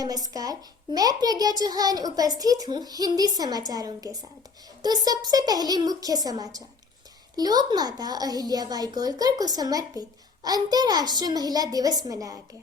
नमस्कार, मैं प्रज्ञा चौहान उपस्थित हूँ हिंदी समाचारों के साथ। तो सबसे पहले मुख्य समाचार। लोक माता अहिल्याबाई होलकर को समर्पित अंतर्राष्ट्रीय महिला दिवस मनाया गया।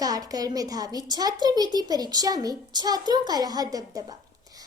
काटकर मेधावी छात्रवृत्ति परीक्षा में छात्रों का रहा दबदबा।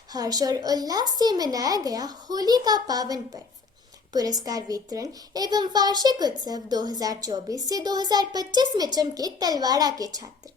हर्ष और उल्लास से मनाया गया होली का पावन पर्व। पुरस्कार वितरण एवं वार्षिक उत्सव 2024 से 2025 में चमके तलवाड़ा के छात्र।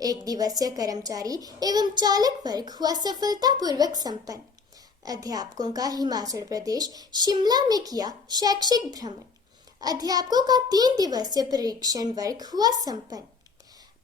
एक दिवसीय कर्मचारी एवं चालक वर्ग हुआ सफलतापूर्वक संपन्न। अध्यापकों का हिमाचल प्रदेश शिमला में किया शैक्षिक भ्रमण। अध्यापकों का 3 दिवसीय प्रशिक्षण वर्ग हुआ संपन्न।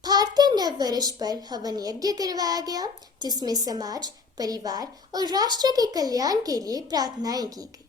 भारतीय नव वर्ष पर हवन यज्ञ करवाया गया, जिसमें समाज, परिवार और राष्ट्र के कल्याण के लिए प्रार्थनाएं की गई।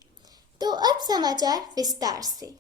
तो अब समाचार विस्तार से।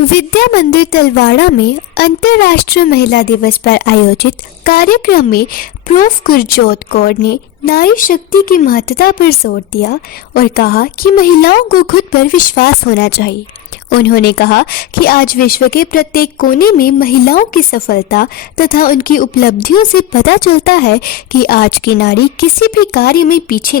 विद्या मंदिर तलवाड़ा में अंतर्राष्ट्रीय महिला दिवस पर आयोजित कार्यक्रम में प्रो गुरजोत कौर ने नारी शक्ति की महत्ता पर जोर दिया और कहा कि महिलाओं को खुद पर विश्वास होना चाहिए। उन्होंने कहा कि आज विश्व के प्रत्येक कोने में महिलाओं की सफलता तथा उनकी उपलब्धियों से पता चलता है कि आज की नारी किसी भी कार्य में पीछे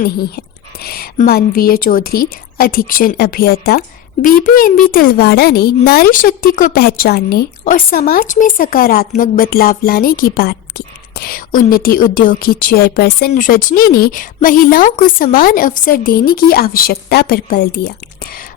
नहीं है। मानवीय चौधरी, अधीक्षण अभियंता बीबीएमबी तलवाड़ा ने नारी शक्ति को पहचानने और समाज में सकारात्मक बदलाव लाने की बात की। उन्नति उद्योग की चेयरपर्सन रजनी ने महिलाओं को समान अवसर देने की आवश्यकता पर बल दिया।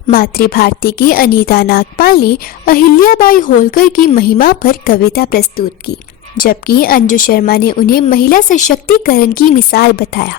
मातृभारती की अनीता नागपाल ने अहिल्याबाई होलकर की महिमा पर कविता प्रस्तुत की, जबकि अंजू शर्मा ने उन्हें महिला सशक्तिकरण की मिसाल बताया।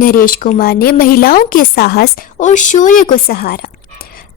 नरेश कुमार ने महिलाओं के साहस और शौर्य को सहारा।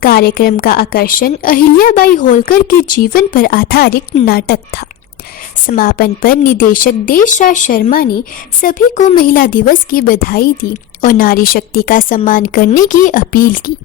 कार्यक्रम का आकर्षण अहिल्याबाई होलकर के जीवन पर आधारित नाटक था। समापन पर निदेशक देशराज शर्मा ने सभी को महिला दिवस की बधाई दी और नारी शक्ति का सम्मान करने की अपील की।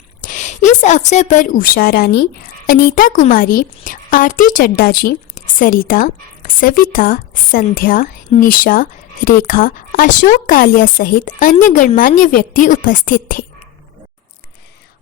इस अवसर पर उषा रानी, अनीता कुमारी, आरती चड्डा जी, सरिता, सविता, संध्या, निशा, रेखा, अशोक कालिया सहित अन्य गणमान्य व्यक्ति उपस्थित थे।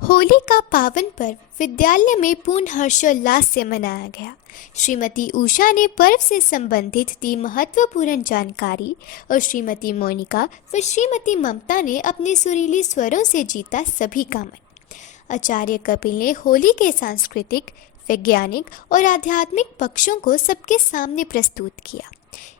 होली का पावन पर्व विद्यालय में पूर्ण हर्षोल्लास से मनाया गया। श्रीमती उषा ने पर्व से संबंधित दी महत्वपूर्ण जानकारी और श्रीमती मोनिका व श्रीमती ममता ने अपने सुरीली स्वरों से जीता सभी का मन। आचार्य कपिल ने होली के सांस्कृतिक, वैज्ञानिक और आध्यात्मिक पक्षों को सबके सामने प्रस्तुत किया।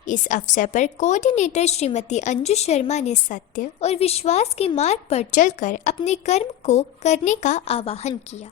इस अवसर पर कोऑर्डिनेटर श्रीमती अंजू शर्मा ने सत्य और विश्वास के मार्ग पर चलकर अपने कर्म को करने का आह्वान किया।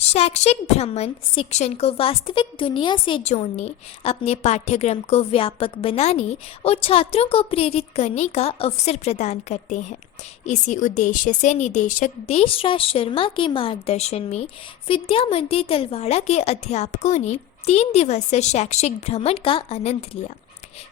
शैक्षिक भ्रमण शिक्षण को वास्तविक दुनिया से जोड़ने, अपने पाठ्यक्रम को व्यापक बनाने और छात्रों को प्रेरित करने का अवसर प्रदान करते हैं। इसी उद्देश्य से निदेशक देशराज शर्मा के मार्गदर्शन में विद्या मंदिर तलवाड़ा के अध्यापकों ने 3 दिवसीय शैक्षिक भ्रमण का आनंद लिया।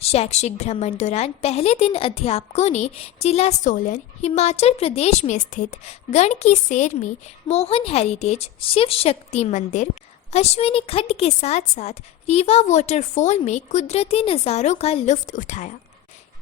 शैक्षिक भ्रमण दौरान पहले दिन अध्यापकों ने जिला सोलन, हिमाचल प्रदेश में स्थित गण की सेर में मोहन हेरिटेज शिव शक्ति मंदिर, अश्विनी खड्ड के साथ साथ रीवा वाटरफॉल में कुदरती नज़ारों का लुत्फ उठाया।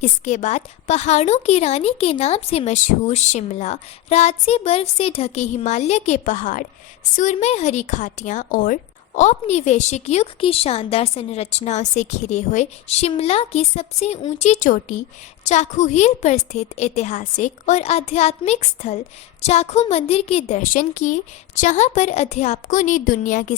इसके बाद पहाड़ों की रानी के नाम से मशहूर शिमला, राजसी बर्फ से ढके हिमालय के पहाड़, सुरमय हरी घाटियाँ और औपनिवेशिक युग की शानदार संरचनाओं से घिरे हुए शिमला की सबसे ऊंची चोटी चाखू हिल पर स्थित ऐतिहासिक और आध्यात्मिक स्थल चाखू मंदिर के दर्शन किए, जहां पर अध्यापकों ने दुनिया की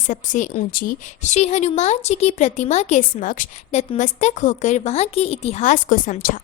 सबसे ऊंची श्री हनुमान जी की प्रतिमा के समक्ष नतमस्तक होकर वहां के इतिहास को समझा।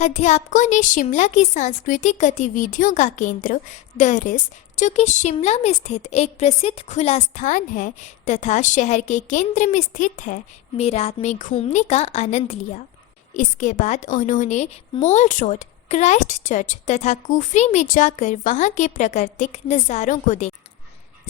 अध्यापकों ने शिमला की सांस्कृतिक गतिविधियों का केंद्र द रिस, जो कि शिमला में स्थित एक प्रसिद्ध खुला स्थान है तथा शहर के केंद्र में स्थित है, मेरात में घूमने का आनंद लिया। इसके बाद उन्होंने मॉल रोड, क्राइस्ट चर्च तथा कुफरी में जाकर वहां के प्राकृतिक नज़ारों को देखा।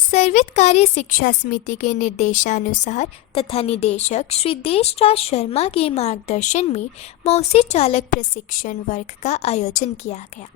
सर्वोत्कारी शिक्षा समिति के निर्देशानुसार तथा निदेशक श्री देशराज शर्मा के मार्गदर्शन में मौसी चालक प्रशिक्षण वर्ग का आयोजन किया गया।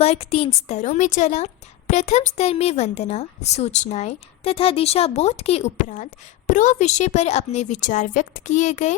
वर्ग 3 स्तरों में चला। प्रथम स्तर में वंदना, सूचनाएं तथा दिशा बोध के उपरांत प्रो विषय पर अपने विचार व्यक्त किए गए।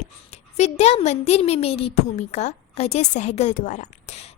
विद्या मंदिर में मेरी भूमिका, अजय सहगल द्वारा।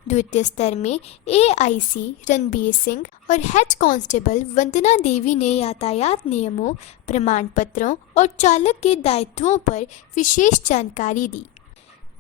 द्वितीय स्तर में AIC रणबीर सिंह और हेड कांस्टेबल वंदना देवी ने यातायात नियमों, प्रमाण पत्रों और चालक के दायित्वों पर विशेष जानकारी दी।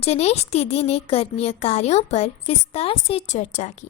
जनेश दीदी ने करणीय कार्यों पर विस्तार से चर्चा की।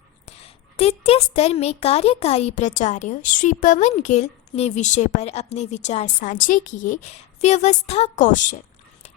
तृतीय स्तर में कार्यकारी प्राचार्य श्री पवन गिल ने विषय पर अपने विचार साझे किए। व्यवस्था कौशल।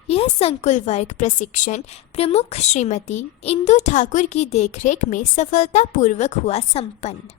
यह संकुल वर्ग प्रशिक्षण प्रमुख श्रीमती इंदु ठाकुर की देखरेख में सफलतापूर्वक हुआ संपन्न।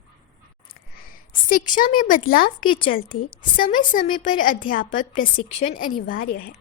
शिक्षा में बदलाव के चलते समय समय पर अध्यापक प्रशिक्षण अनिवार्य है।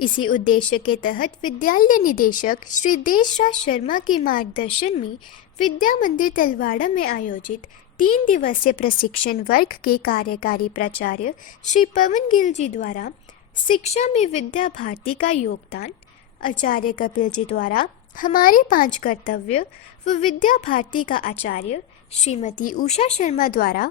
इसी उद्देश्य के तहत विद्यालय निदेशक श्री देशराज शर्मा के मार्गदर्शन में विद्या मंदिर तलवाड़ा में आयोजित 3 दिवसीय प्रशिक्षण वर्ग के कार्यकारी प्राचार्य श्री पवन गिल जी द्वारा शिक्षा में विद्या भारती का योगदान, आचार्य कपिल जी द्वारा हमारे 5 कर्तव्य व विद्या भारती का आचार्य श्रीमती उषा शर्मा द्वारा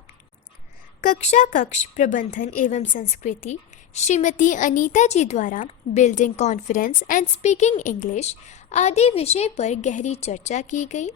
कक्षा कक्ष प्रबंधन एवं संस्कृति श्रीमती अनीता जी द्वारा building conference and speaking English आदि विषय पर गहरी चर्चा की गई।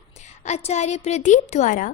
आचार्य प्रदीप द्वारा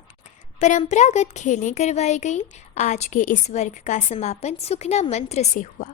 परंपरागत खेलें करवाई गई। आज के इस वर्ग का समापन सुखना मंत्र से हुआ।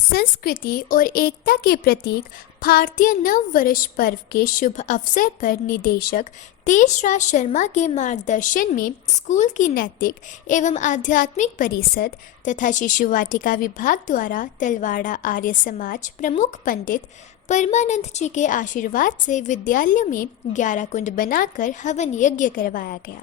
संस्कृति और एकता के प्रतीक भारतीय नव वर्ष पर्व के शुभ अवसर पर निदेशक देशराज शर्मा के मार्गदर्शन में स्कूल की नैतिक एवं आध्यात्मिक परिषद तथा शिशु वाटिका विभाग द्वारा तलवाड़ा आर्य समाज प्रमुख पंडित परमानंद जी के आशीर्वाद से विद्यालय में 11 कुंड बनाकर हवन यज्ञ करवाया गया,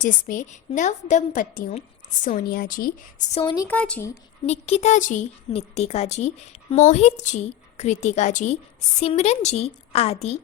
जिसमें नव दंपतियों सोनिया जी, सोनिका जी, निकिता जी, नित्तिका जी, मोहित जी, कृतिका जी, सिमरन जी आदि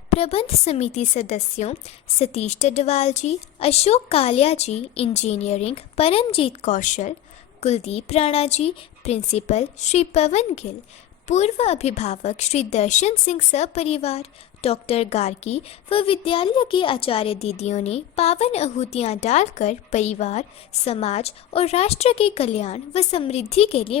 प्रबंध समिति सदस्यों सतीश टडवाल जी, अशोक कालिया जी, इंजीनियरिंग परमजीत कौशल, कुलदीप राणा जी, प्रिंसिपल श्री पवन गिल, पूर्व अभिभावक श्री दर्शन सिंह सपरिवार, डॉक्टर गार्गी व विद्यालय के आचार्य दीदियों ने पावन आहुतियाँ डालकर परिवार, समाज और राष्ट्र के कल्याण व समृद्धि के लिए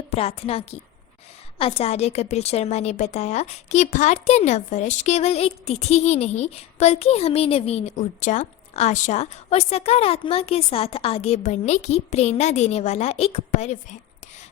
प्रार्थना की। आचार्य कपिल शर्मा ने बताया कि भारतीय नववर्ष केवल एक तिथि ही नहीं बल्कि हमें नवीन ऊर्जा, आशा और सकारात्मक के साथ आगे बढ़ने की प्रेरणा देने वाला एक पर्व है।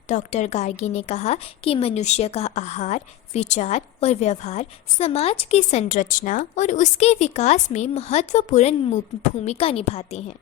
डॉक्टर गार्गी ने कहा कि मनुष्य का आहार, विचार और व्यवहार समाज की संरचना और उसके विकास में महत्वपूर्ण भूमिका निभाते हैं।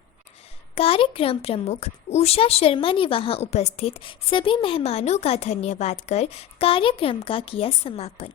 कार्यक्रम प्रमुख उषा शर्मा ने वहां उपस्थित सभी मेहमानों का धन्यवाद कर कार्यक्रम का किया समापन।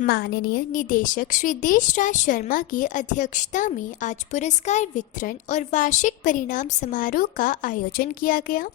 माननीय निदेशक श्री देशराज शर्मा की अध्यक्षता में आज पुरस्कार वितरण और वार्षिक परिणाम समारोह का आयोजन किया गया।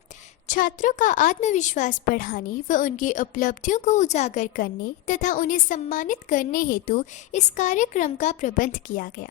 छात्रों का आत्मविश्वास बढ़ाने व उनकी उपलब्धियों को उजागर करने तथा उन्हें सम्मानित करने हेतु इस कार्यक्रम का प्रबंध किया गया।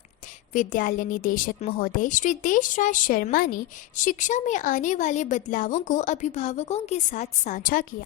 विद्यालय निदेशक महोदय श्री देशराज शर्मा ने शिक्षा में आने वाले बदलावों को अभिभावकों के साथ साझा किया।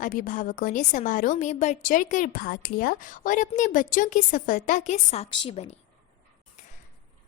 अभिभावकों ने समारोह में बढ़ चढ़कर भाग लिया और अपने बच्चों की सफलता के साक्षी बने।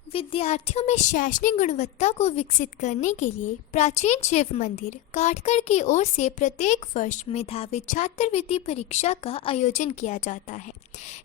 विद्यार्थियों में शैक्षणिक गुणवत्ता को विकसित करने के लिए प्राचीन शिव मंदिर काठगढ़ की ओर से प्रत्येक वर्ष मेधावी छात्रवृत्ति परीक्षा का आयोजन किया जाता है।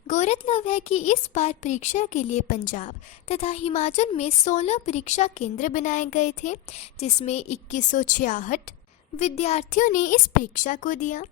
गौरतलब है कि इस बार परीक्षा के लिए पंजाब तथा हिमाचल में 16 परीक्षा केंद्र बनाए गए थे, जिसमें 2166 विद्यार्थियों ने इस परीक्षा को दिया।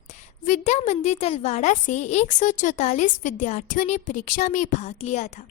विद्या मंदिर तलवाड़ा से 144 विद्यार्थियों ने परीक्षा में भाग लिया था।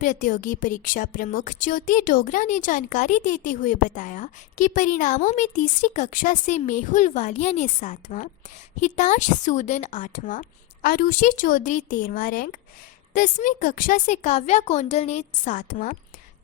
प्रतियोगी परीक्षा प्रमुख ज्योति डोगरा ने जानकारी देते हुए बताया कि परिणामों में तीसरी कक्षा से मेहुल वालिया ने 7वां, हितांश सूदन 8वां, आरुषि चौधरी 13वां रैंक, 10वीं कक्षा से काव्या कोंडल ने 7वां,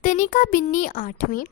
तनिका बिन्नी 8वें,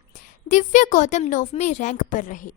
दिव्य गौतम 9वें रैंक पर रहे।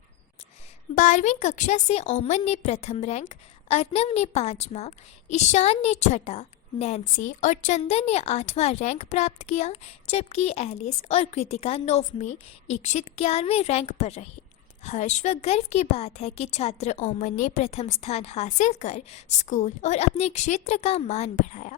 12वीं कक्षा से ओमन ने प्रथम रैंक, अर्नव ने 5वां, ईशान ने 6ठा, नैन्सी और चंदन ने 8वां रैंक प्राप्त किया, जबकि एलिस और कृतिका 9वें, इक्षित 11वें रैंक पर रहे। हर्ष व गर्व की बात है कि छात्र ओमन ने प्रथम स्थान हासिल कर स्कूल और अपने क्षेत्र का मान बढ़ाया।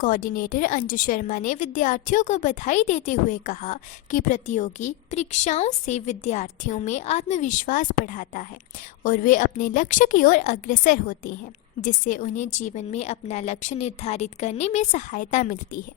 कोऑर्डिनेटर अंजू शर्मा ने विद्यार्थियों को बधाई देते हुए कहा कि प्रतियोगी परीक्षाओं से विद्यार्थियों में आत्मविश्वास बढ़ाता है और वे अपने लक्ष्य की ओर अग्रसर होते हैं। जिससे उन्हें जीवन में अपना लक्ष्य निर्धारित करने में सहायता मिलती है।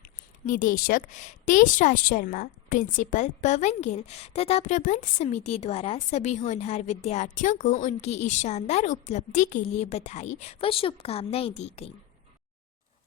निदेशक तेजराज शर्मा, प्रिंसिपल पवन गिल तथा प्रबंध समिति द्वारा सभी होनहार विद्यार्थियों को उनकी इस शानदार उपलब्धि के लिए बधाई व शुभकामनाएं दी गईं।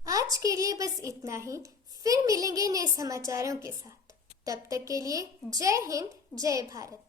आज के लिए बस इतना ही। फिर मिलेंगे नए समाचारों के साथ। तब तक के लिए जय हिंद, जय भारत।